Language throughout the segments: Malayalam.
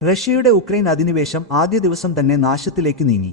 റഷ്യയുടെ ഉക്രൈൻ അധിനിവേശം ആദ്യ ദിവസം തന്നെ നാശത്തിലേക്ക് നീങ്ങി.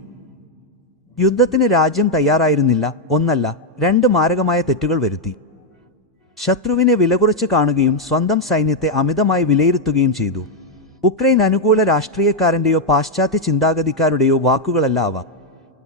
യുദ്ധത്തിന് രാജ്യം തയ്യാറായിരുന്നില്ല. ഒന്നല്ല, രണ്ട് മാരകമായ തെറ്റുകൾ വരുത്തി. ശത്രുവിനെ വിലകുറച്ച് കാണുകയും സ്വന്തം സൈന്യത്തെ അമിതമായി വിലയിരുത്തുകയും ചെയ്തു. ഉക്രൈൻ അനുകൂല രാഷ്ട്രീയക്കാരന്റെയോ പാശ്ചാത്യ ചിന്താഗതിക്കാരുടെയോ വാക്കുകളല്ല അവ.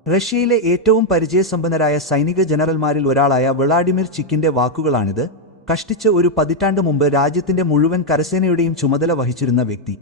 റഷ്യയിലെ ഏറ്റവും പരിചയസമ്പന്നരായ സൈനിക ജനറൽമാരിൽ ഒരാളായ വ്ളാഡിമിർ ചിക്കിന്റെ വാക്കുകളാണിത്. കഷ്ടിച്ച് ഒരു പതിറ്റാണ്ട് മുമ്പ് രാജ്യത്തിന്റെ മുഴുവൻ കരസേനയുടെയും ചുമതല വഹിച്ചിരുന്ന വ്യക്തി.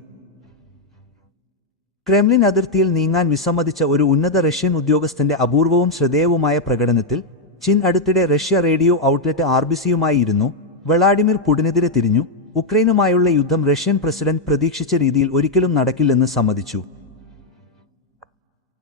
ക്രെംലിൻ അതിർത്തിയിൽ നീങ്ങാൻ വിസമ്മതിച്ച ഒരു ഉന്നത റഷ്യൻ ഉദ്യോഗസ്ഥന്റെ അപൂർവവും ശ്രദ്ധേയവുമായ പ്രകടനത്തിൽ ചിൻ അടുത്തിടെ റഷ്യ റേഡിയോ ഔട്ട്ലെറ്റ് ആർബിസിയുമായി ഇരുന്നു. വ്ളാഡിമിർ പുടിനെതിരെ തിരിഞ്ഞു. ഉക്രൈനുമായുള്ള യുദ്ധം റഷ്യൻ പ്രസിഡന്റ് പ്രതീക്ഷിച്ച രീതിയിൽ ഒരിക്കലും നടക്കില്ലെന്ന് സമ്മതിച്ചു.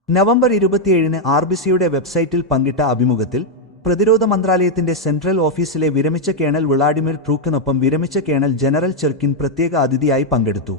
നവംബർ 27-ന് ആർബിസിയുടെ വെബ്സൈറ്റിൽ പങ്കിട്ട അഭിമുഖത്തിൽ പ്രതിരോധ മന്ത്രാലയത്തിന്റെ സെൻട്രൽ ഓഫീസിലെ വിരമിച്ച കേണൽ വ്ളാഡിമിർ ട്രൂക്കിനൊപ്പം വിരമിച്ച കേണൽ ജനറൽ ചെർക്കിൻ പ്രത്യേക അതിഥിയായി പങ്കെടുത്തു.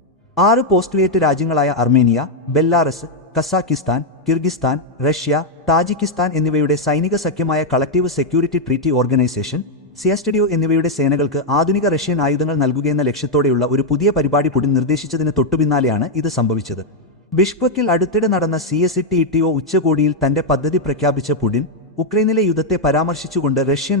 6 പോസ്റ്റ്വേറ്റ് രാജ്യങ്ങളായ Armenia, Belarus, Kazakhstan, Kyrgyzstan, Russia, Tajikistan എന്നിവയുടെ സൈനിക സഖ്യമായ കളക്റ്റീവ് സെക്യൂരിറ്റി ട്രീറ്റി ഓർഗനൈസേഷൻ സിയാസ്റ്റഡിയോ എന്നിവയുടെ സേനകൾക്ക് ആധുനിക റഷ്യൻ ആയുധങ്ങൾ നൽകുകയെന്ന ലക്ഷ്യത്തോടെയുള്ള ഒരു പുതിയ പരിപാടി നിർദ്ദേശിച്ചതിന് തൊട്ടുപിന്നാലെയാണ് ഇത് സംഭവിച്ചത്. ബിഷ്കെക്കിൽ അടുത്തിടെ നടന്ന CSTO ഉച്ചകോടിയിൽ തന്റെ പദ്ധതി പ്രഖ്യാപിച്ച പുടിൻ ഉക്രൈനിലെ യുദ്ധത്തെ പരാമർശിച്ചുകൊണ്ട് റഷ്യൻ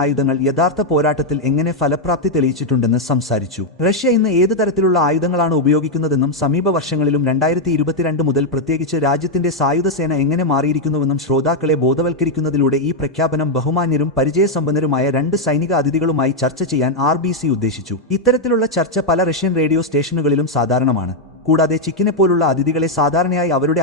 ആയുധങ്ങൾ യഥാർത്ഥ പോരാട്ടത്തിൽ എങ്ങനെ ഫലപ്രാപ്തി തെളിയിച്ചിട്ടുണ്ടെന്ന് സംസാരിച്ചു. റഷ്യ ഇന്ന് ഏത് തരത്തിലുള്ള ആയുധങ്ങളാണ് ഉപയോഗിക്കുന്നതെന്നും സമീപ വർഷങ്ങളിലും 2022 മുതൽ പ്രത്യേകിച്ച് രാജ്യത്തിന്റെ സായുധ സേന എങ്ങനെ മാറിയിരിക്കുന്നുവെന്നും ശ്രോതാക്കളെ ബോധവൽക്കരിക്കുന്നതിലൂടെ ഈ പ്രഖ്യാപനം ബഹുമാന്യരും പരിചയസമ്പന്നരുമായ 2 സൈനിക അതിഥികളുമായി ചർച്ച ചെയ്യാൻ RBC ഉദ്ദേശിച്ചു. ഇത്തരത്തിലുള്ള ചർച്ച പല റഷ്യൻ റേഡിയോ സ്റ്റേഷനുകളിലും സാധാരണമാണ്. കൂടാതെ ചിക്കിനെപ്പോലുള്ള അതിഥികളെ സാധാരണയായി അവരുടെ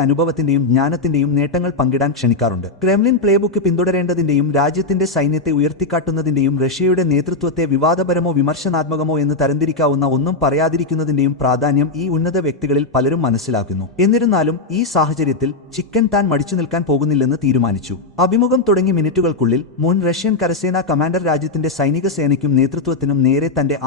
അനുഭവത്തിന്റെയും ജ്ഞാനത്തിന്റെയും നേട്ടങ്ങൾ പങ്കിടാൻ ക്ഷണിക്കാറുണ്ട്. ക്രെംലിൻ പ്ലേബുക്ക് പിന്തുടരേണ്ടതിന്റെയും രാജ്യത്തിന്റെ സൈന്യത്തെ ഉയർത്തിക്കാട്ടുന്നതിന്റെയും റഷ്യയുടെ നേതൃത്വത്തെ വിവാദപരമോ വിമർശനാത്മകമോ എന്ന് തരംതിരിക്കാവുന്ന ഒന്നും പറയാതിരിക്കുന്നതിന്റെയും പ്രാധാന്യം ഈ ഉന്നത വ്യക്തികളിൽ പലരും മനസ്സിലാക്കുന്നു. എന്നിരുന്നാലും ഈ സാഹചര്യത്തിൽ ചിക്കൻ താൻ മടിച്ചു നിൽക്കാൻ പോകുന്നില്ലെന്ന് തീരുമാനിച്ചു. അഭിമുഖം തുടങ്ങി മിനിറ്റുകൾക്കുള്ളിൽ മുൻ റഷ്യൻ കരസേനാ കമാൻഡർ രാജ്യത്തിന്റെ സൈനിക സേനയ്ക്കും നേതൃത്വത്തിനും നേരെ തന്റെ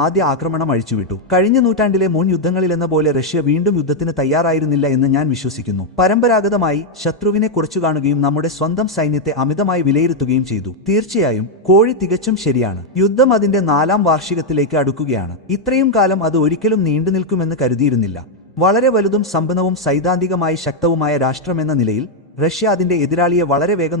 ആദ്യ ആക്രമണം അഴിച്ചുവിട്ടു. കഴിഞ്ഞ നൂറ്റാണ്ടിലെ മുൻ യുദ്ധങ്ങളിലെന്ന പോലെ റഷ്യ വീണ്ടും യുദ്ധത്തിന് തയ്യാറായിരുന്നില്ല എന്ന് ഞാൻ വിശ്വസിക്കുന്നു. പരമ്പരാഗതമായി ശത്രുവിനെ കുറച്ചു കാണുകയും നമ്മുടെ സ്വന്തം സൈന്യത്തെ അമിതമായി വിലയിരുത്തുകയും ചെയ്തു. തീർച്ചയായും കോഴി തികച്ചും ശരിയാണ്. യുദ്ധം അതിന്റെ 4ാം വാർഷികത്തിലേക്ക് അടുക്കുകയാണ്. ഇത്രയും കാലം അത് ഒരിക്കലും നീണ്ടുനിൽക്കുമെന്ന് കരുതിയിരുന്നില്ല. വളരെ വലുതും സമ്പന്നവും സൈദ്ധാന്തികമായി ശക്തവുമായ രാഷ്ട്രമെന്ന നിലയിൽ റഷ്യ അതിന്റെ എതിരാളിയെ വളരെ വേഗം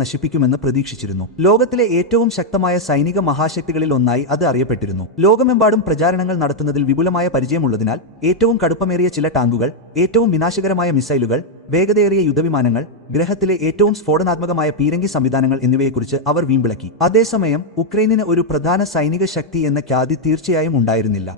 നശിപ്പിക്കുമെന്ന് പ്രതീക്ഷിച്ചിരുന്നു. ലോകത്തിലെ ഏറ്റവും ശക്തമായ സൈനിക മഹാശക്തികളിൽ ഒന്നായി അത് അറിയപ്പെട്ടിരുന്നു. ലോകമെമ്പാടും പ്രചാരണങ്ങൾ നടത്തുന്നതിൽ വിപുലമായ പരിചയമുള്ളതിനാൽ ഏറ്റവും കടുപ്പമേറിയ ചില ടാങ്കുകൾ, ഏറ്റവും വിനാശകരമായ മിസൈലുകൾ, വേഗതയേറിയ യുദ്ധവിമാനങ്ങൾ, ഗ്രഹത്തിലെ ഏറ്റവും സ്ഫോടനാത്മകമായ പീരങ്കി സംവിധാനങ്ങൾ എന്നിവയെക്കുറിച്ച് അവർ വീമ്പിളക്കി. അതേസമയം ഉക്രൈനിന് ഒരു പ്രധാന സൈനിക ശക്തി എന്ന ഖ്യാതി തീർച്ചയായും ഉണ്ടായിരുന്നില്ല.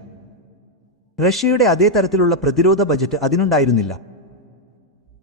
റഷ്യയുടെ അതേ തരത്തിലുള്ള പ്രതിരോധ ബജറ്റ് അതിനുണ്ടായിരുന്നില്ല.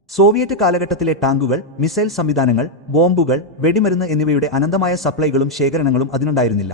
സോവിയറ്റ് കാലഘട്ടത്തിലെ ടാങ്കുകൾ, മിസൈൽ സംവിധാനങ്ങൾ, ബോംബുകൾ, വെടിമരുന്ന് എന്നിവയുടെ അനന്തമായ സപ്ലൈകളും ശേഖരണങ്ങളും അതിനുണ്ടായിരുന്നില്ല.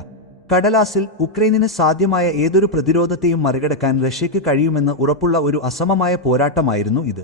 കടലാസിൽ ഉക്രൈനിന് സാധ്യമായ ഏതൊരു പ്രതിരോധത്തെയും മറികടക്കാൻ റഷ്യയ്ക്ക് കഴിയുമെന്ന് ഉറപ്പുള്ള ഒരു അസമമായ പോരാട്ടമായിരുന്നു ഇത്.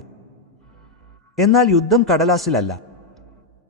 എന്നാൽ യുദ്ധം കടലാസിലല്ല.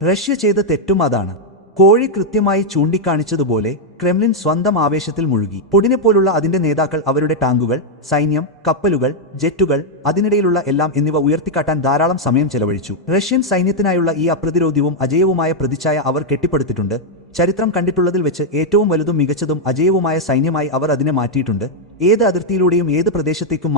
റഷ്യ ചെയ്ത തെറ്റും അതാണ്. കോഴി കൃത്യമായി ചൂണ്ടിക്കാണിച്ചതുപോലെ ക്രെംലിൻ സ്വന്തം ആവേശത്തിൽ മുഴുകി. പുടിനെപ്പോലുള്ള അതിന്റെ നേതാക്കൾ അവരുടെ ടാങ്കുകൾ, സൈന്യം, കപ്പലുകൾ, ജെറ്റുകൾ, അതിനിടയിലുള്ള എല്ലാം എന്നിവ ഉയർത്തിക്കാട്ടാൻ ധാരാളം സമയം ചെലവഴിച്ചു. റഷ്യൻ സൈന്യത്തിനായുള്ള ഈ അപ്രതിരോധ്യവും അജേയവുമായ പ്രതിച്ഛായ അവർ കെട്ടിപ്പടുത്തിട്ടുണ്ട്. ചരിത്രം കണ്ടിട്ടുള്ളതിൽ വെച്ച് ഏറ്റവും വലുതും മികച്ചതും അജേയവുമായ സൈന്യമായി അവർ അതിനെ മാറ്റിയിട്ടുണ്ട്. ഏത് അതിർത്തിയിലൂടെയും ഏത് പ്രദേശത്തേക്കും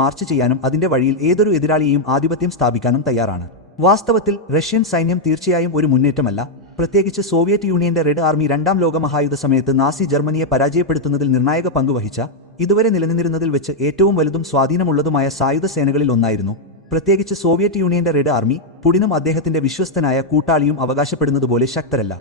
മാർച്ച് ചെയ്യാനും അതിന്റെ വഴിയിൽ ഏതൊരു എതിരാളിയെയും ആധിപത്യം സ്ഥാപിക്കാനും തയ്യാറാണ്. വാസ്തവത്തിൽ റഷ്യൻ സൈന്യം തീർച്ചയായും ഒരു മുന്നേറ്റമല്ല. പ്രത്യേകിച്ച് സോവിയറ്റ് യൂണിയന്റെ റെഡ് ആർമി 2ാം ലോകമഹായുദ്ധ സമയത്ത് നാസി ജർമ്മനിയെ പരാജയപ്പെടുത്തുന്നതിൽ നിർണായക പങ്കുവഹിച്ച, ഇതുവരെ നിലനിന്നിരുന്നതിൽ വെച്ച് ഏറ്റവും വലുതും സ്വാധീനമുള്ളതുമായ സായുധ സേനകളിൽ ഒന്നായിരുന്നു. പ്രത്യേകിച്ച് സോവിയറ്റ് യൂണിയന്റെ റെഡ് ആർമി പുടിനും അദ്ദേഹത്തിന്റെ വിശ്വസ്തനായ കൂട്ടാളിയും അവകാശപ്പെടുന്നതുപോലെ ശക്തരല്ല.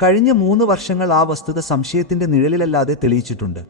കഴിഞ്ഞ 3 വർഷങ്ങൾ ആ വസ്തുത സംശയത്തിന്റെ നിഴലിലല്ലാതെ തെളിയിച്ചിട്ടുണ്ട്.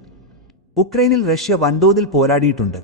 ഉക്രൈനിൽ റഷ്യ വൻതോതിൽ പോരാടിയിട്ടുണ്ട്.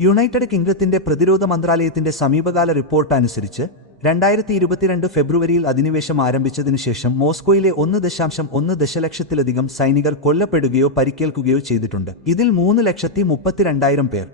യുണൈറ്റഡ് കിങ്ഡത്തിന്റെ പ്രതിരോധ മന്ത്രാലയത്തിന്റെ സമീപകാല റിപ്പോർട്ട് അനുസരിച്ച് 2022 ഫെബ്രുവരിയിൽ അധിനിവേശം ആരംഭിച്ചതിനു ശേഷം മോസ്കോയിലെ 1.1 ദശലക്ഷത്തിലധികം സൈനികർ കൊല്ലപ്പെടുകയോ പരിക്കേൽക്കുകയോ ചെയ്തിട്ടുണ്ട്. ഇതിൽ 3,32,000 പേർ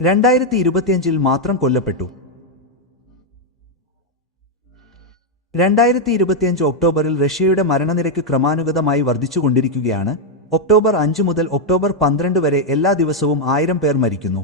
2025 മാത്രം കൊല്ലപ്പെട്ടു. 2025 ഒക്ടോബറിൽ റഷ്യയുടെ മരണനിരക്ക് ക്രമാനുഗതമായി വർദ്ധിച്ചുകൊണ്ടിരിക്കുകയാണ്. ഒക്ടോബർ 5 മുതൽ ഒക്ടോബർ 12 വരെ എല്ലാ ദിവസവും 1000 പേർ മരിക്കുന്നു.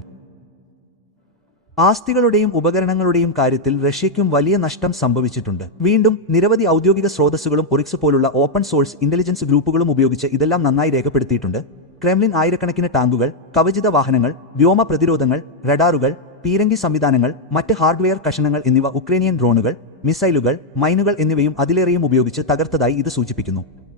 ആസ്തികളുടെയും ഉപകരണങ്ങളുടെയും കാര്യത്തിൽ റഷ്യയ്ക്കും വലിയ നഷ്ടം സംഭവിച്ചിട്ടുണ്ട്. വീണ്ടും നിരവധി ഔദ്യോഗിക സ്രോതസ്സുകളും ഒറിക്സ് പോലുള്ള ഓപ്പൺ സോഴ്സ് ഇന്റലിജൻസ് ഗ്രൂപ്പുകളും ഉപയോഗിച്ച് ഇതെല്ലാം നന്നായി രേഖപ്പെടുത്തിയിട്ടുണ്ട്. ക്രെംലിൻ ആയിരക്കണക്കിന് ടാങ്കുകൾ, കവചിത വാഹനങ്ങൾ, വ്യോമ പ്രതിരോധങ്ങൾ, റഡാറുകൾ, പീരങ്കി സംവിധാനങ്ങൾ, മറ്റ് ഹാർഡ്വെയർ കഷണങ്ങൾ എന്നിവ ഉക്രൈനിയൻ ഡ്രോണുകൾ, മിസൈലുകൾ, മൈനുകൾ എന്നിവയും അതിലേറെയും ഉപയോഗിച്ച് തകർത്തതായി ഇത് സൂചിപ്പിക്കുന്നു.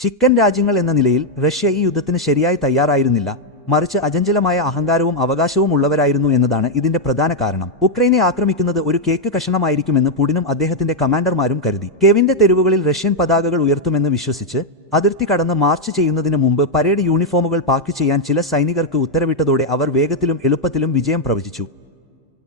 ചിക്കൻ രാജ്യങ്ങൾ എന്ന നിലയിൽ റഷ്യ ഈ യുദ്ധത്തിന് ശരിയായി തയ്യാറായിരുന്നില്ല, മറിച്ച് അചഞ്ചലമായ അഹങ്കാരവും അവകാശവും ഉള്ളവരായിരുന്നു എന്നതാണ് ഇതിന്റെ പ്രധാന കാരണം. ഉക്രൈനെ ആക്രമിക്കുന്നത് ഒരു കേക്ക് കഷണമായിരിക്കുമെന്ന് പുടിനും അദ്ദേഹത്തിന്റെ കമാൻഡർമാരും കരുതി. കെവിന്റെ തെരുവുകളിൽ റഷ്യൻ പതാകകൾ ഉയർത്തുമെന്ന് വിശ്വസിച്ച് അതിർത്തി കടന്ന് മാർച്ച് ചെയ്യുന്നതിന് മുമ്പ് പരേഡ് യൂണിഫോമുകൾ പാക്ക് ചെയ്യാൻ ചില സൈനികർക്ക് ഉത്തരവിട്ടതോടെ അവർ വേഗത്തിലും എളുപ്പത്തിലും വിജയം പ്രവചിച്ചു.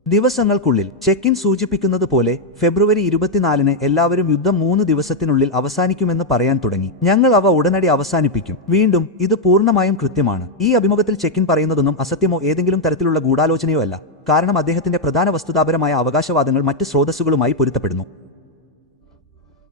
ദിവസങ്ങൾക്കുള്ളിൽ ചെക്കിൻ സൂചിപ്പിക്കുന്നത് പോലെ ഫെബ്രുവരി 24-ന് എല്ലാവരും യുദ്ധം 3 ദിവസത്തിനുള്ളിൽ അവസാനിക്കുമെന്ന് പറയാൻ തുടങ്ങി. ഞങ്ങൾ അവ ഉടനടി അവസാനിപ്പിക്കും. വീണ്ടും ഇത് പൂർണ്ണമായും കൃത്യമാണ്. ഈ അഭിമുഖത്തിൽ ചെക്കിൻ പറയുന്നതൊന്നും അസത്യമോ ഏതെങ്കിലും തരത്തിലുള്ള ഗൂഢാലോചനയോ അല്ല, കാരണം അദ്ദേഹത്തിന്റെ പ്രധാന വസ്തുതാപരമായ അവകാശവാദങ്ങൾ മറ്റ് സ്രോതസ്സുകളുമായി പൊരുത്തപ്പെടുന്നു.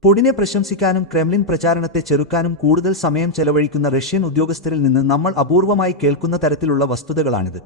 പുടിനെ പ്രശംസിക്കാനും ക്രെംലിൻ പ്രചാരണത്തെ ചെറുക്കാനും കൂടുതൽ സമയം ചെലവഴിക്കുന്ന റഷ്യൻ ഉദ്യോഗസ്ഥരിൽ നിന്ന് നമ്മൾ അപൂർവമായി കേൾക്കുന്ന തരത്തിലുള്ള വസ്തുതകളാണിത്.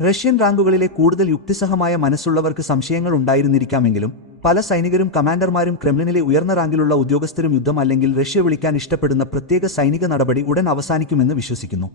റഷ്യൻ റാങ്കുകളിലെ കൂടുതൽ യുക്തിസഹമായ മനസ്സുള്ളവർക്ക് സംശയങ്ങൾ ഉണ്ടായിരുന്നിരിക്കാമെങ്കിലും പല സൈനികരും കമാൻഡർമാരും ക്രെംലിനിലെ ഉയർന്ന റാങ്കിലുള്ള ഉദ്യോഗസ്ഥരും യുദ്ധം അല്ലെങ്കിൽ റഷ്യ വിളിക്കാൻ ഇഷ്ടപ്പെടുന്ന പ്രത്യേക സൈനിക നടപടി ഉടൻ അവസാനിക്കുമെന്ന് വിശ്വസിക്കുന്നു.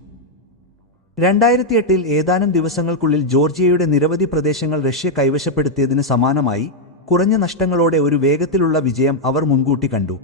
2008-ൽ ഏതാനും ദിവസങ്ങൾക്കുള്ളിൽ ജോർജിയയുടെ നിരവധി പ്രദേശങ്ങൾ റഷ്യ കൈവശപ്പെടുത്തിയതിന് സമാനമായി കുറഞ്ഞ നഷ്ടങ്ങളോടെ ഒരു വേഗത്തിലുള്ള വിജയം അവർ മുൻകൂട്ടി കണ്ടു.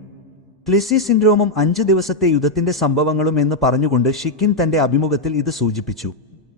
ക്ലിസി സിൻഡ്രോമും 5 ദിവസത്തെ യുദ്ധത്തിന്റെ സംഭവങ്ങളും എന്ന് പറഞ്ഞുകൊണ്ട് ഷിക്കിൻ തന്റെ അഭിമുഖത്തിൽ ഇത് സൂചിപ്പിച്ചു.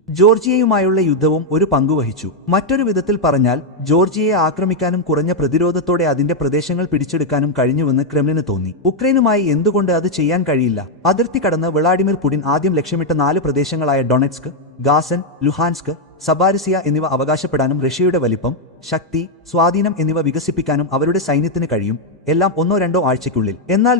ജോർജിയയുമായുള്ള യുദ്ധവും ഒരു പങ്കുവഹിച്ചു. മറ്റൊരു വിധത്തിൽ പറഞ്ഞാൽ ജോർജിയയെ ആക്രമിക്കാനും കുറഞ്ഞ പ്രതിരോധത്തോടെ അതിന്റെ പ്രദേശങ്ങൾ പിടിച്ചെടുക്കാനും കഴിഞ്ഞുവെന്ന് ക്രെംലിന് തോന്നി. ഉക്രൈനുമായി എന്തുകൊണ്ട് അത് ചെയ്യാൻ കഴിയില്ല? അതിർത്തി കടന്ന് വ്ളാഡിമിർ പുടിൻ ആദ്യം ലക്ഷ്യമിട്ട 4 പ്രദേശങ്ങളായ ഡൊണറ്റ്സ്ക്, ഗാസൻ, ലുഹാൻസ്ക്, സബാരിസിയ എന്നിവ അവകാശപ്പെടാനും റഷ്യയുടെ വലിപ്പം, ശക്തി, സ്വാധീനം എന്നിവ വികസിപ്പിക്കാനും അവരുടെ സൈന്യത്തിന് കഴിയും, എല്ലാം 1-2 ആഴ്ചയ്ക്കുള്ളിൽ. എന്നാൽ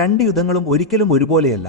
2 യുദ്ധങ്ങളും ഒരിക്കലും ഒരുപോലെയല്ല.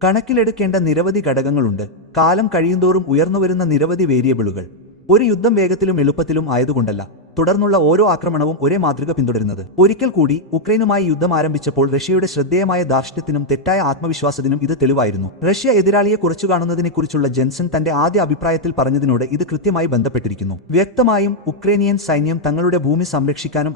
കണക്കിലെടുക്കേണ്ട നിരവധി ഘടകങ്ങളുണ്ട്. കാലം കഴിയുന്തോറും ഉയർന്നുവരുന്ന നിരവധി വേരിയബിളുകൾ. ഒരു യുദ്ധം വേഗത്തിലും എളുപ്പത്തിലും ആയതുകൊണ്ടല്ല തുടർന്നുള്ള ഓരോ ആക്രമണവും ഒരേ മാതൃക പിന്തുടരുന്നത്. ഒരിക്കൽ കൂടി ഉക്രൈനുമായി യുദ്ധം ആരംഭിച്ചപ്പോൾ റഷ്യയുടെ ശ്രദ്ധേയമായ ധാർഷ്ട്യത്തിനും തെറ്റായ ആത്മവിശ്വാസത്തിനും ഇത് തെളിവായിരുന്നു. റഷ്യ എതിരാളിയെ കുറച്ചു കാണുന്നതിനെക്കുറിച്ചുള്ള ജെൻസൺ തന്റെ ആദ്യ അഭിപ്രായത്തിൽ പറഞ്ഞതിനോട് ഇത് കൃത്യമായി ബന്ധപ്പെട്ടിരിക്കുന്നു. വ്യക്തമായും ഉക്രൈനിയൻ സൈന്യം തങ്ങളുടെ ഭൂമി സംരക്ഷിക്കാനും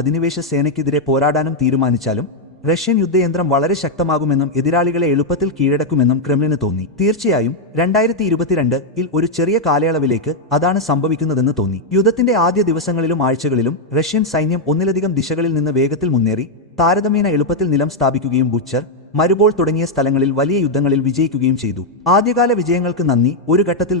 അധിനിവേശ സേനയ്ക്കെതിരെ പോരാടാനും തീരുമാനിച്ചാലും റഷ്യൻ യുദ്ധയന്ത്രം വളരെ ശക്തമാകുമെന്നും എതിരാളികളെ എളുപ്പത്തിൽ കീഴടക്കുമെന്നും ക്രെംലിന് തോന്നി. തീർച്ചയായും 2022-ൽ ഒരു ചെറിയ കാലയളവിലേക്ക് അതാണ് സംഭവിക്കുന്നതെന്ന് തോന്നി. യുദ്ധത്തിന്റെ ആദ്യ ദിവസങ്ങളിലും ആഴ്ചകളിലും റഷ്യൻ സൈന്യം ഒന്നിലധികം ദിശകളിൽ നിന്ന് വേഗത്തിൽ മുന്നേറി താരതമ്യേന എളുപ്പത്തിൽ നിലം സ്ഥാപിക്കുകയും ബുച്ചർ, മരുബോൾ തുടങ്ങിയ സ്ഥലങ്ങളിൽ വലിയ യുദ്ധങ്ങളിൽ വിജയിക്കുകയും ചെയ്തു. ആദ്യകാല വിജയങ്ങൾക്ക് നന്ദി ഒരു ഘട്ടത്തിൽ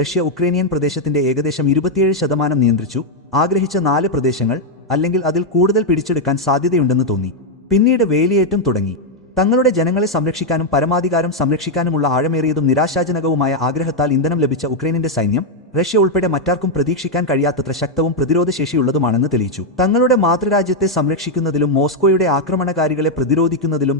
റഷ്യ ഉക്രൈനിയൻ പ്രദേശത്തിന്റെ ഏകദേശം 27% നിയന്ത്രിച്ചു. ആഗ്രഹിച്ച 4 പ്രദേശങ്ങൾ അല്ലെങ്കിൽ അതിൽ കൂടുതൽ പിടിച്ചെടുക്കാൻ സാധ്യതയുണ്ടെന്ന് തോന്നി. പിന്നീട് വേലിയേറ്റം തുടങ്ങി. തങ്ങളുടെ ജനങ്ങളെ സംരക്ഷിക്കാനും പരമാധികാരം സംരക്ഷിക്കാനുമുള്ള ആഴമേറിയതും നിരാശാജനകവുമായ ആഗ്രഹത്താൽ ഇന്ധനം ലഭിച്ച ഉക്രൈനിന്റെ സൈന്യം റഷ്യ ഉൾപ്പെടെ മറ്റാർക്കും പ്രതീക്ഷിക്കാൻ കഴിയാത്തത്ര ശക്തവും പ്രതിരോധശേഷിയുള്ളതുമാണെന്ന് തെളിയിച്ചു. തങ്ങളുടെ മാതൃരാജ്യത്തെ സംരക്ഷിക്കുന്നതിലും മോസ്കോയുടെ ആക്രമണകാരികളെ പ്രതിരോധിക്കുന്നതിലും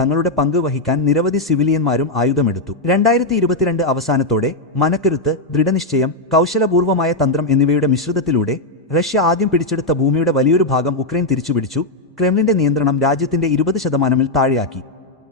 തങ്ങളുടെ പങ്ക് വഹിക്കാൻ നിരവധി സിവിലിയന്മാരും ആയുധമെടുത്തു. 2022 അവസാനത്തോടെ മനക്കരുത്ത്, ദൃഢനിശ്ചയം, കൗശലപൂർവമായ തന്ത്രം എന്നിവയുടെ മിശ്രിതത്തിലൂടെ റഷ്യ ആദ്യം പിടിച്ചെടുത്ത ഭൂമിയുടെ വലിയൊരു ഭാഗം ഉക്രൈൻ തിരിച്ചുപിടിച്ചു. ക്രെംലിന്റെ നിയന്ത്രണം രാജ്യത്തിന്റെ 20%-ൽ താഴെയാക്കി.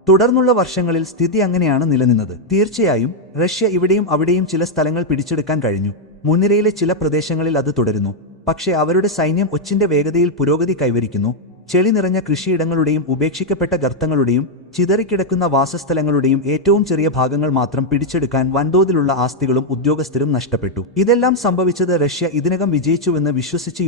തുടർന്നുള്ള വർഷങ്ങളിൽ സ്ഥിതി അങ്ങനെയാണ് നിലനിന്നത്. തീർച്ചയായും റഷ്യ ഇവിടെയും അവിടെയും ചില സ്ഥലങ്ങൾ പിടിച്ചെടുക്കാൻ കഴിഞ്ഞു. മുൻനിരയിലെ ചില പ്രദേശങ്ങളിൽ അത് തുടരുന്നു. പക്ഷേ അവരുടെ സൈന്യം ഒച്ചിന്റെ വേഗതയിൽ പുരോഗതി കൈവരിക്കുന്നു. ചെളി നിറഞ്ഞ കൃഷിയിടങ്ങളുടെയും ഉപേക്ഷിക്കപ്പെട്ട ഗർത്തങ്ങളുടെയും ചിതറിക്കിടക്കുന്ന വാസസ്ഥലങ്ങളുടെയും ഏറ്റവും ചെറിയ ഭാഗങ്ങൾ മാത്രം പിടിച്ചെടുക്കാൻ വൻതോതിലുള്ള ആസ്തികളും ഉദ്യോഗസ്ഥരും നഷ്ടപ്പെട്ടു. ഇതെല്ലാം സംഭവിച്ചത് റഷ്യ ഇതിനകം വിജയിച്ചുവെന്ന് വിശ്വസിച്ച്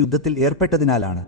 യുദ്ധത്തിൽ ഏർപ്പെട്ടതിനാലാണ്.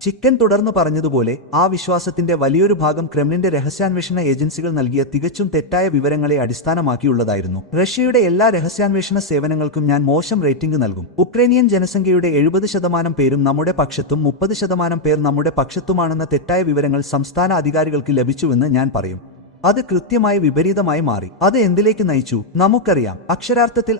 ചിക്കൻ തുടർന്നു പറഞ്ഞതുപോലെ ആ വിശ്വാസത്തിന്റെ വലിയൊരു ഭാഗം ക്രെംലിന്റെ രഹസ്യാന്വേഷണ ഏജൻസികൾ നൽകിയ തികച്ചും തെറ്റായ വിവരങ്ങളെ അടിസ്ഥാനമാക്കിയുള്ളതായിരുന്നു. റഷ്യയുടെ എല്ലാ രഹസ്യാന്വേഷണ സേവനങ്ങൾക്കും ഞാൻ മോശം റേറ്റിംഗ് നൽകും. ഉക്രൈനിയൻ ജനസംഖ്യയുടെ 70% പേരും നമ്മുടെ പക്ഷത്തും 30% പേർ നമ്മുടെ പക്ഷത്തുമാണെന്ന തെറ്റായ വിവരങ്ങൾ സംസ്ഥാന അധികാരികൾക്ക് ലഭിച്ചുവെന്ന് ഞാൻ പറയും. അത് കൃത്യമായി വിപരീതമായി മാറി. അത് എന്തിലേക്ക് നയിച്ചു? നമുക്കറിയാം. അക്ഷരാർത്ഥത്തിൽ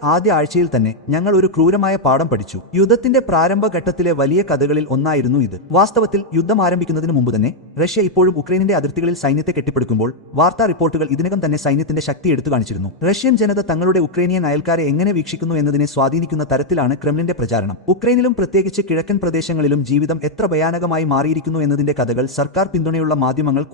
ആദ്യ ആഴ്ചയിൽ തന്നെ ഞങ്ങൾ ഒരു ക്രൂരമായ പാഠം പഠിച്ചു. യുദ്ധത്തിന്റെ പ്രാരംഭഘട്ടത്തിലെ വലിയ കഥകളിൽ ഒന്നായിരുന്നു ഇത്. വാസ്തവത്തിൽ യുദ്ധം ആരംഭിക്കുന്നതിന് മുമ്പ് തന്നെ റഷ്യ ഇപ്പോഴും ഉക്രൈനിന്റെ അതിർത്തികളിൽ സൈന്യത്തെ കെട്ടിപ്പടുക്കുമ്പോൾ വാർത്താ റിപ്പോർട്ടുകൾ ഇതിനകം തന്നെ സൈന്യത്തിന്റെ ശക്തി എടുത്തു കാണിച്ചിരുന്നു. റഷ്യൻ ജനത തങ്ങളുടെ ഉക്രൈനിയൻ അയൽക്കാരെ എങ്ങനെ വീക്ഷിക്കുന്നു എന്നതിനെ സ്വാധീനിക്കുന്ന തരത്തിലാണ് ക്രെംലിന്റെ പ്രചാരണം. ഉക്രൈനിലും പ്രത്യേകിച്ച് കിഴക്കൻ പ്രദേശങ്ങളിലും ജീവിതം എത്ര ഭയാനകമായി മാറിയിരിക്കുന്നു എന്നതിന്റെ കഥകൾ സർക്കാർ പിന്തുണയുള്ള മാധ്യമങ്ങൾ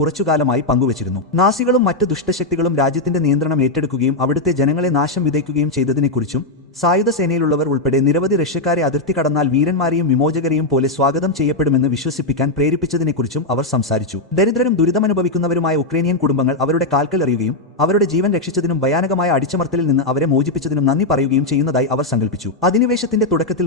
കുറച്ചുകാലമായി പങ്കുവച്ചിരുന്നു. നാസികൾ നാസികളും മറ്റ് ദുഷ്ടശക്തികളും രാജ്യത്തിന്റെ നിയന്ത്രണം ഏറ്റെടുക്കുകയും അവിടുത്തെ ജനങ്ങളെ നാശം വിതയ്ക്കുകയും ചെയ്തതിനെക്കുറിച്ചും സായുധ സേനയിലുള്ളവർ ഉൾപ്പെടെ നിരവധി റഷ്യക്കാരെ അതിർത്തി കടന്നാൽ വീരന്മാരെയും വിമോചകരെയും പോലെ സ്വാഗതം ചെയ്യപ്പെടുമെന്ന് വിശ്വസിപ്പിക്കാൻ പ്രേരിപ്പിച്ചതിനെക്കുറിച്ചും അവർ സംസാരിച്ചു. ദരിദ്രരും ദുരിതമനുഭവിക്കുന്നവരുമായ ഉക്രൈനിയൻ കുടുംബങ്ങൾ അവരുടെ കാൽക്കൽ അറിയുകയും അവരുടെ ജീവൻ രക്ഷിച്ചതിനും ഭയാനകമായ അടിച്ചമർത്തലിൽ നിന്ന് അവരെ മോചിപ്പിച്ചതിനും നന്ദി പറയുകയും ചെയ്യുന്നതായി അവർ സങ്കല്പിച്ചു. അധിനിവേശത്തിന്റെ തുടക്കത്തിൽ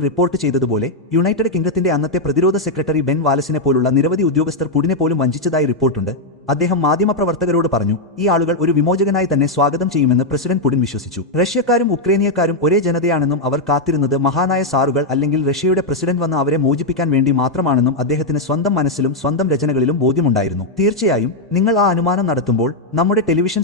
റിപ്പോർട്ട് ചെയ്തതുപോലെ യുണൈറ്റഡ് കിംഗ്ഡത്തിന്റെ അന്നത്തെ പ്രതിരോധ സെക്രട്ടറി ബെൻ വാലസിനെ പോലുള്ള നിരവധി ഉദ്യോഗസ്ഥർ പുടിനെ പോലും വഞ്ചിച്ചതായി റിപ്പോർട്ടുണ്ട്. അദ്ദേഹം മാധ്യമപ്രവർത്തകരോട് പറഞ്ഞു, ഈ ആളുകൾ ഒരു വിമോചകനായി തന്നെ സ്വാഗതം ചെയ്യുമെന്ന് പ്രസിഡന്റ് പുടിൻ വിശ്വസിച്ചു. റഷ്യക്കാരും ഉക്രൈനിയക്കാരും ഒരേ ജനതയാണെന്നും അവർ കാത്തിരുന്നത് മഹാനായ സാറുകൾ അല്ലെങ്കിൽ റഷ്യയുടെ പ്രസിഡന്റ് വന്ന് അവരെ മോചിപ്പിക്കാൻ വേണ്ടി മാത്രമാണെന്നും അദ്ദേഹത്തിന് സ്വന്തം മനസ്സിലും സ്വന്തം രചനകളിലും ബോധ്യമുണ്ടായിരുന്നു. തീർച്ചയായും നിങ്ങൾ ആ അനുമാനം നടത്തുമ്പോൾ നമ്മുടെ ടെലിവിഷൻ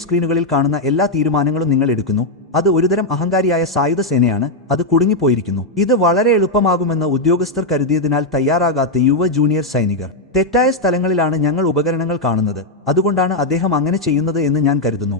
സ്ക്രീനുകളിൽ കാണുന്ന എല്ലാ തീരുമാനങ്ങളും നിങ്ങൾ എടുക്കുന്നു. അത് ഒരുതരം അഹങ്കാരിയായ സായുധ സേനയാണ്. അത് കുടുങ്ങിപ്പോയിരിക്കുന്നു. ഇത് വളരെ എളുപ്പമാകുമെന്ന് ഉദ്യോഗസ്ഥർ കരുതിയതിനാൽ തയ്യാറാകാത്ത യുവ ജൂനിയർ സൈനികർ. തെറ്റായ സ്ഥലങ്ങളിലാണ് ഞങ്ങൾ ഉപകരണങ്ങൾ കാണുന്നത്. അതുകൊണ്ടാണ് അദ്ദേഹം അങ്ങനെ ചെയ്യുന്നത് എന്ന് ഞാൻ കരുതുന്നു.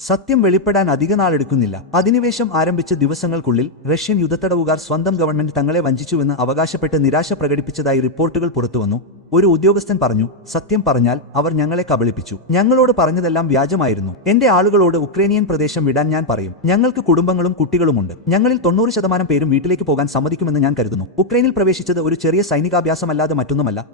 സത്യം വെളിപ്പെടാൻ അധിക നാളെടുക്കുന്നില്ല. അധിനിവേശം ആരംഭിച്ച ദിവസങ്ങൾക്കുള്ളിൽ റഷ്യൻ യുദ്ധത്തടവുകാർ സ്വന്തം ഗവൺമെന്റ് തങ്ങളെ വഞ്ചിച്ചുവെന്ന് അവകാശപ്പെട്ട് നിരാശ പ്രകടിപ്പിച്ചതായി റിപ്പോർട്ടുകൾ പുറത്തുവന്നു. ഒരു ഉദ്യോഗസ്ഥൻ പറഞ്ഞു, സത്യം പറഞ്ഞാൽ അവർ ഞങ്ങളെ കബളിപ്പിച്ചു. ഞങ്ങളോട് പറഞ്ഞതെല്ലാം വ്യാജമായിരുന്നു. എന്റെ ആളുകളോട് ഉക്രൈനിയൻ പ്രദേശം വിടാൻ ഞാൻ പറയും. ഞങ്ങൾക്ക് കുടുംബങ്ങളും കുട്ടികളുമുണ്ട്. ഞങ്ങളിൽ 90% പേരും വീട്ടിലേക്ക് പോകാൻ സമ്മതിക്കുമെന്ന് ഞാൻ കരുതുന്നു. ഉക്രൈനിൽ പ്രവേശിച്ചത് ഒരു ചെറിയ സൈനികാഭ്യാസമല്ലാതെ മറ്റൊന്നുമല്ല.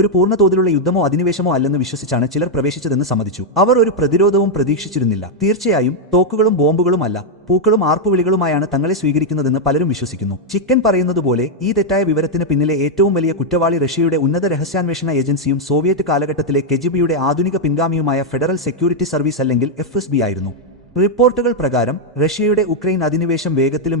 ഒരു പൂർണ്ണ തോതിലുള്ള യുദ്ധമോ അധിനിവേശമോ അല്ലെന്ന് വിശ്വസിച്ചാണ് ചിലർ പ്രവേശിച്ചതെന്ന് സമ്മതിച്ചു. അവർ ഒരു പ്രതിരോധവും പ്രതീക്ഷിച്ചിരുന്നില്ല. തീർച്ചയായും തോക്കുകളും ബോംബുകളും അല്ല, പൂക്കളും ആർപ്പുവിളികളുമായാണ് തങ്ങളെ സ്വീകരിക്കുന്നതെന്ന് പലരും വിശ്വസിക്കുന്നു. ചിക്കൻ പറയുന്നതുപോലെ ഈ തെറ്റായ വിവരത്തിന് പിന്നിലെ ഏറ്റവും വലിയ കുറ്റവാളി റഷ്യയുടെ ഉന്നത രഹസ്യാന്വേഷണ ഏജൻസിയും സോവിയറ്റ് കാലഘട്ടത്തിലെ കെജിബിയുടെ ആധുനിക പിൻഗാമിയുമായ ഫെഡറൽ സെക്യൂരിറ്റി സർവീസ് അല്ലെങ്കിൽ FSB ആയിരുന്നു. റിപ്പോർട്ടുകൾ പ്രകാരം റഷ്യയുടെ ഉക്രൈൻ അധിനിവേശം വേഗത്തിലും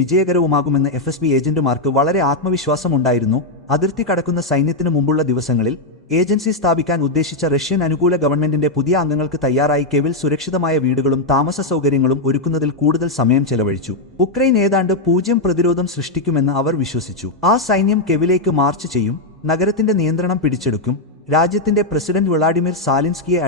വിജയകരവുമാകുമെന്ന് FSB ഏജന്റുമാർക്ക് വളരെ ആത്മവിശ്വാസമുണ്ടായിരുന്നു. അതിർത്തി കടക്കുന്ന സൈന്യത്തിന് മുമ്പുള്ള ദിവസങ്ങളിൽ ഏജൻസി സ്ഥാപിക്കാൻ ഉദ്ദേശിച്ച റഷ്യൻ അനുകൂല ഗവൺമെന്റിന്റെ പുതിയ അംഗങ്ങൾക്ക് തയ്യാറായി കെവിൽ സുരക്ഷിതമായ വീടുകളും താമസ സൗകര്യങ്ങളും ഒരുക്കുന്നതിൽ കൂടുതൽ സമയം ചെലവഴിച്ചു. ഉക്രൈൻ ഏതാണ്ട് 0 പ്രതിരോധം സൃഷ്ടിക്കുമെന്ന് അവർ വിശ്വസിച്ചു. ആ സൈന്യം കെവിലേക്ക് മാർച്ച് ചെയ്യും, നഗരത്തിന്റെ നിയന്ത്രണം പിടിച്ചെടുക്കും, രാജ്യത്തിന്റെ പ്രസിഡന്റ് വ്ളാഡിമിർ സാലിൻസ്കിയെ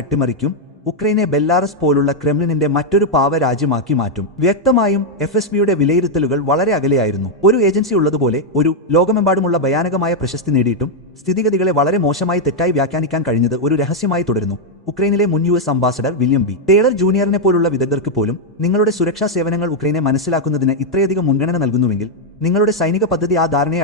അട്ടിമറിക്കും, ഉക്രൈനെ ബെല്ലാറസ് പോലുള്ള ക്രെംലിനിന്റെ മറ്റൊരു പാവ രാജ്യമാക്കി മാറ്റും. വ്യക്തമായും FSBയുടെ വിലയിരുത്തലുകൾ വളരെ അകലെയായിരുന്നു. ഒരു ഏജൻസി ഉള്ളതുപോലെ ഒരു ലോകമെമ്പാടുമുള്ള ഭയാനകമായ പ്രശസ്തി നേടിയിട്ടും സ്ഥിതിഗതികളെ വളരെ മോശമായി തെറ്റായി വ്യാഖ്യാനിക്കാൻ കഴിഞ്ഞത് ഒരു രഹസ്യമായി തുടരുന്നു. ഉക്രൈനിലെ മുൻ US ambassador William B Taylor ജൂനിയറിനെ പോലുള്ള വിദഗ്ധർക്ക് പോലും നിങ്ങളുടെ സുരക്ഷാ സേവനങ്ങൾ ഉക്രൈനെ മനസ്സിലാക്കുന്നതിന് ഇത്രയധികം മുൻഗണന നൽകുന്നുവെങ്കിൽ നിങ്ങളുടെ സൈനിക പദ്ധതി ആ ധാരണയെ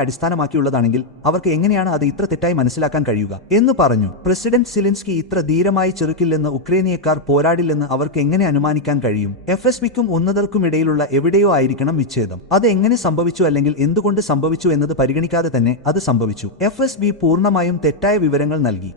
അടിസ്ഥാനമാക്കിയുള്ളതാണെങ്കിൽ അവർക്ക് എങ്ങനെയാണ് അത് ഇത്ര തെറ്റായി മനസ്സിലാക്കാൻ കഴിയുക എന്ന് പറഞ്ഞു. പ്രസിഡന്റ് സിലിൻസ്കി ഇത്ര ധീരമായി ചെറുക്കില്ലെന്ന് ഉക്രൈനിയക്കാർ പോരാടില്ലെന്ന് അവർക്ക് എങ്ങനെ അനുമാനിക്കാൻ കഴിയും? FSBക്കും ഉന്നതർക്കുമിടയിലുള്ള എവിടെയോ ആയിരിക്കണം വിച്ഛേദം. അത് എങ്ങനെ സംഭവിച്ചു അല്ലെങ്കിൽ എന്തുകൊണ്ട് സംഭവിച്ചു എന്നത് പരിഗണിക്കാതെ തന്നെ അത് സംഭവിച്ചു. FSB പൂർണ്ണമായും തെറ്റായ വിവരങ്ങൾ നൽകി.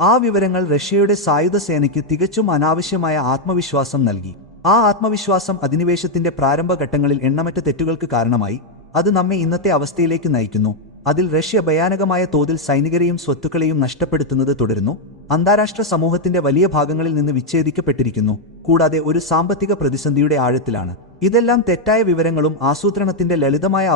ആ വിവരങ്ങൾ റഷ്യയുടെ സായുധ സേനയ്ക്ക് തികച്ചും അനാവശ്യമായ ആത്മവിശ്വാസം നൽകി. ആ ആത്മവിശ്വാസം അധിനിവേശത്തിന്റെ പ്രാരംഭഘട്ടങ്ങളിൽ എണ്ണമറ്റ തെറ്റുകൾക്ക് കാരണമായി. അത് നമ്മെ ഇന്നത്തെ അവസ്ഥയിലേക്ക് നയിക്കുന്നു. അതിൽ റഷ്യ ഭയാനകമായ തോതിൽ സൈനികരെയും സ്വത്തുക്കളെയും നഷ്ടപ്പെടുത്തുന്നത് തുടരുന്നു. അന്താരാഷ്ട്ര സമൂഹത്തിന്റെ വലിയ ഭാഗങ്ങളിൽ നിന്ന് വിച്ഛേദിക്കപ്പെട്ടിരിക്കുന്നു. കൂടാതെ ഒരു സാമ്പത്തിക പ്രതിസന്ധിയുടെ ആഴത്തിലാണ്. ഇതെല്ലാം തെറ്റായ വിവരങ്ങളും ആസൂത്രണത്തിന്റെ ലളിതമായ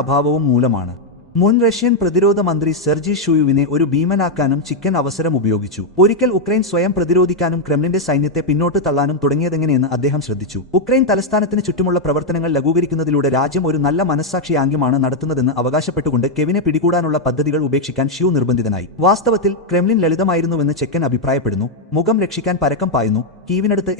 അഭാവവും മൂലമാണ്. മുൻ റഷ്യൻ പ്രതിരോധ മന്ത്രി സെർജി ഷൂയുവിനെ ഒരു ഭീമനാക്കാനും ചിക്കൻ അവസരം ഉപയോഗിച്ചു. ഒരിക്കൽ ഉക്രൈൻ സ്വയം പ്രതിരോധിക്കാനും ക്രെംലിന്റെ സൈന്യത്തെ പിന്നോട്ട് തള്ളാനും തുടങ്ങിയതെങ്ങനെയെന്ന് അദ്ദേഹം ശ്രദ്ധിച്ചു. ഉക്രൈൻ തലസ്ഥാനത്തിന് ചുറ്റുമുള്ള പ്രവർത്തനങ്ങൾ ലഘൂകരിക്കുന്നതിലൂടെ രാജ്യം ഒരു നല്ല മനസ്സാക്ഷി ആംഗ്യമാണ് നടത്തുന്നതെന്ന് അവകാശപ്പെട്ടുകൊണ്ട് കെവിനെ പിടികൂടാനുള്ള പദ്ധതികൾ ഉപേക്ഷിക്കാൻ ഷ്യൂ നിർബന്ധിതനായി. വാസ്തവത്തിൽ ക്രെംലിൻ ലളിതമായിരുന്നുവെന്ന് ചെക്കൻ അഭിപ്രായപ്പെടുന്നു. മുഖം രക്ഷിക്കാൻ പരക്കം പായുന്നു. കീവിനടുത്ത്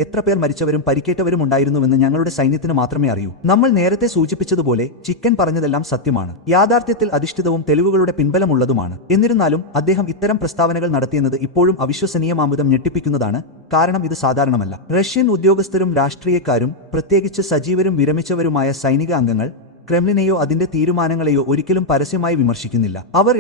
എത്ര പേർ മരിച്ചവരും പരിക്കേറ്റവരും ഉണ്ടായിരുന്നുവെന്ന് ഞങ്ങളുടെ സൈന്യത്തിന് മാത്രമേ അറിയൂ. നമ്മൾ നേരത്തെ സൂചിപ്പിച്ചതുപോലെ ചിക്കൻ പറഞ്ഞതെല്ലാം സത്യമാണ്. യാഥാർത്ഥ്യത്തിൽ അധിഷ്ഠിതവും തെളിവുകളുടെ പിൻബലമുള്ളതുമാണ്. എന്നിരുന്നാലും അദ്ദേഹം ഇത്തരം പ്രസ്താവനകൾ നടത്തിയെന്നത് ഇപ്പോഴും അവിശ്വസനീയമാംവിധം ഞെട്ടിപ്പിക്കുന്നതാണ്. കാരണം ഇത് സാധാരണമല്ല. റഷ്യൻ ഉദ്യോഗസ്ഥരും രാഷ്ട്രീയക്കാരും, പ്രത്യേകിച്ച് സജീവരും വിരമിച്ചവരുമായ സൈനിക അംഗങ്ങൾ, ക്രെംലിനെയോ അതിന്റെ തീരുമാനങ്ങളെയോ ഒരിക്കലും പരസ്യമായി വിമർശിക്കുന്നില്ല. അവർ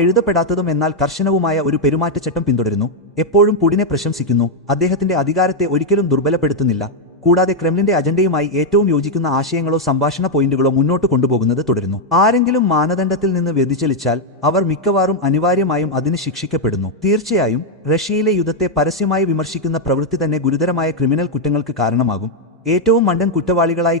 എഴുതപ്പെടാത്തതും എന്നാൽ കർശനവുമായ ഒരു പെരുമാറ്റച്ചട്ടം പിന്തുടരുന്നു. എപ്പോഴും പുടിനെ പ്രശംസിക്കുന്നു. അദ്ദേഹത്തിന്റെ അധികാരത്തെ ഒരിക്കലും ദുർബലപ്പെടുത്തുന്നില്ല. കൂടാതെ ക്രെംലിന്റെ അജണ്ടയുമായി ഏറ്റവും യോജിക്കുന്ന ആശയങ്ങളോ സംഭാഷണ പോയിന്റുകളോ മുന്നോട്ട് കൊണ്ടുപോകുന്നത് തുടരുന്നു. ആരെങ്കിലും മാനദണ്ഡത്തിൽ നിന്ന് വ്യതിചലിച്ചാൽ അവർ മിക്കവാറും അനിവാര്യമായും അതിന് ശിക്ഷിക്കപ്പെടുന്നു. തീർച്ചയായും റഷ്യയിലെ യുദ്ധത്തെ പരസ്യമായി വിമർശിക്കുന്ന പ്രവൃത്തി തന്നെ ഗുരുതരമായ ക്രിമിനൽ കുറ്റങ്ങൾക്ക് കാരണമാകും. ഏറ്റവും മണ്ടൻ കുറ്റവാളികളായി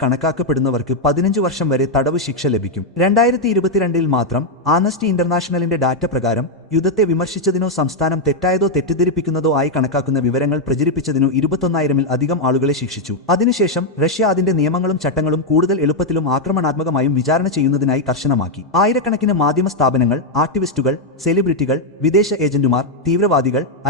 കണക്കാക്കപ്പെടുന്നവർക്ക് 15 വർഷം വരെ തടവ് ശിക്ഷ ലഭിക്കും. 2022 മാത്രം ആംനസ്റ്റി ഇന്റർനാഷണലിന്റെ ഡാറ്റ പ്രകാരം യുദ്ധത്തെ വിമർശിച്ചതിനോ സംസ്ഥാനം തെറ്റായതോ തെറ്റിദ്ധരിപ്പിക്കുന്നതോ ആയി കണക്കാക്കുന്ന വിവരങ്ങൾ പ്രചരിപ്പിച്ചതിനോ 21,000-ൽ അധികം ആളുകളെ ശിക്ഷിച്ചു. നിരീക്ഷിച്ചു. അതിനുശേഷം റഷ്യ അതിന്റെ നിയമങ്ങളും ചട്ടങ്ങളും കൂടുതൽ എളുപ്പത്തിലും ആക്രമണാത്മകമായും വിചാരണ ചെയ്യുന്നതിനായി കർശനമാക്കി. ആയിരക്കണക്കിന് മാധ്യമ സ്ഥാപനങ്ങൾ, ആക്ടിവിസ്റ്റുകൾ, സെലിബ്രിറ്റികൾ, വിദേശ ഏജന്റുമാർ, തീവ്രവാദികൾ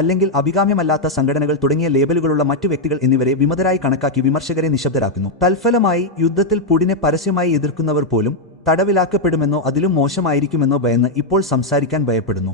അല്ലെങ്കിൽ അഭികാമ്യമല്ലാത്ത സംഘടനകൾ തുടങ്ങിയ ലേബലുകളുള്ള മറ്റു വ്യക്തികൾ എന്നിവരെ വിമതരായി കണക്കാക്കി വിമർശകരെ നിശബ്ദരാക്കുന്നു. തൽഫലമായി യുദ്ധത്തിൽ പുടിനെ പരസ്യമായി എതിർക്കുന്നവർ പോലും തടവിലാക്കപ്പെടുമെന്നോ അതിലും മോശമായിരിക്കുമെന്നോ ഭയന്ന് ഇപ്പോൾ സംസാരിക്കാൻ ഭയപ്പെടുന്നു.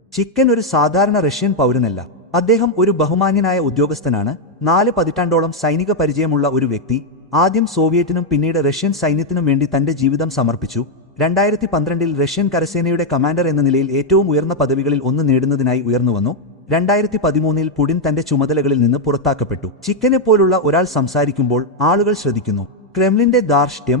ചിക്കൻ ഒരു സാധാരണ റഷ്യൻ പൗരനല്ല. അദ്ദേഹം ഒരു ബഹുമാന്യനായ ഉദ്യോഗസ്ഥനാണ്. 4 പതിറ്റാണ്ടോളം സൈനിക പരിചയമുള്ള ഒരു വ്യക്തി. ആദ്യം സോവിയറ്റിനും പിന്നീട് റഷ്യൻ സൈന്യത്തിനും വേണ്ടി തന്റെ ജീവിതം സമർപ്പിച്ചു. 2012-ൽ റഷ്യൻ കരസേനയുടെ കമാൻഡർ എന്ന നിലയിൽ ഏറ്റവും ഉയർന്ന പദവികളിൽ ഒന്ന് നേടുന്നതിനായി ഉയർന്നുവന്നു. 2013-ൽ പുടിൻ തന്റെ ചുമതലകളിൽ നിന്ന് പുറത്താക്കപ്പെട്ടു. ചിക്കനെ പോലുള്ള ഒരാൾ സംസാരിക്കുമ്പോൾ ആളുകൾ ശ്രദ്ധിക്കുന്നു. ക്രെംലിന്റെ ധാർഷ്ട്യം,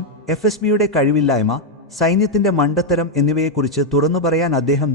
FSBയുടെ കഴിവില്ലായ്മ, സൈന്യത്തിന്റെ മണ്ടത്തരം എന്നിവയെക്കുറിച്ച് തുറന്നു പറയാൻ അദ്ദേഹം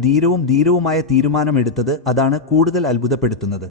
ധീരവുമായ തീരുമാനമെടുത്തത് അതാണ് കൂടുതൽ അത്ഭുതപ്പെടുത്തുന്നത്.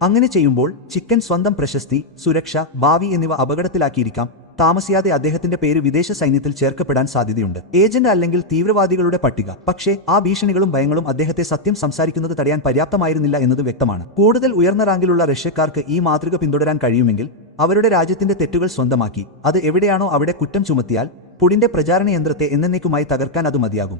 അങ്ങനെ ചെയ്യുമ്പോൾ ചിക്കൻ സ്വന്തം പ്രശസ്തി, സുരക്ഷ, ഭാവി എന്നിവ അപകടത്തിലാക്കിയിരിക്കാം. താമസിയാതെ അദ്ദേഹത്തിന്റെ പേര് വിദേശ സൈന്യത്തിൽ ചേർക്കപ്പെടാൻ സാധ്യതയുണ്ട്. ഏജന്റ് അല്ലെങ്കിൽ തീവ്രവാദികളുടെ പട്ടിക. പക്ഷേ ആ ഭീഷണികളും ഭയങ്ങളും അദ്ദേഹത്തെ സത്യം സംസാരിക്കുന്നത് തടയാൻ പര്യാപ്തമായിരുന്നില്ല എന്നത് വ്യക്തമാണ്. കൂടുതൽ ഉയർന്ന റാങ്കിലുള്ള റഷ്യക്കാർക്ക് ഈ മാതൃക പിന്തുടരാൻ കഴിയുമെങ്കിൽ അവരുടെ രാജ്യത്തിന്റെ തെറ്റുകൾ സ്വന്തമാക്കി അത് എവിടെയാണോ അവിടെ കുറ്റം ചുമത്തിയാൽ പുടിന്റെ പ്രചാരണ യന്ത്രത്തെ എന്നേക്കുമായി തകർക്കാൻ അത് മതിയാകും.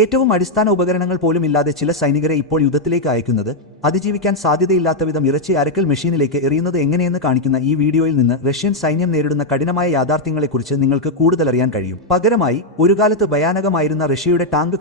ഏറ്റവും അടിസ്ഥാന ഉപകരണങ്ങൾ പോലും ഇല്ലാതെ ചില സൈനികരെ ഇപ്പോൾ യുദ്ധത്തിലേക്ക് അയക്കുന്നത്, അതിജീവിക്കാൻ സാധ്യതയില്ലാത്ത വിധം ഇറച്ചി അരക്കൽ മെഷീനിലേക്ക് എറിയുന്നത് എങ്ങനെയെന്ന് കാണിക്കുന്ന ഈ വീഡിയോയിൽ നിന്ന് റഷ്യൻ സൈന്യം നേരിടുന്ന കഠിനമായ യാഥാർത്ഥ്യങ്ങളെക്കുറിച്ച് നിങ്ങൾക്ക് കൂടുതൽ അറിയാൻ കഴിയും. പകരമായി ഒരു കാലത്ത് ഭയാനകമായിരുന്ന റഷ്യയുടെ ടാങ്ക്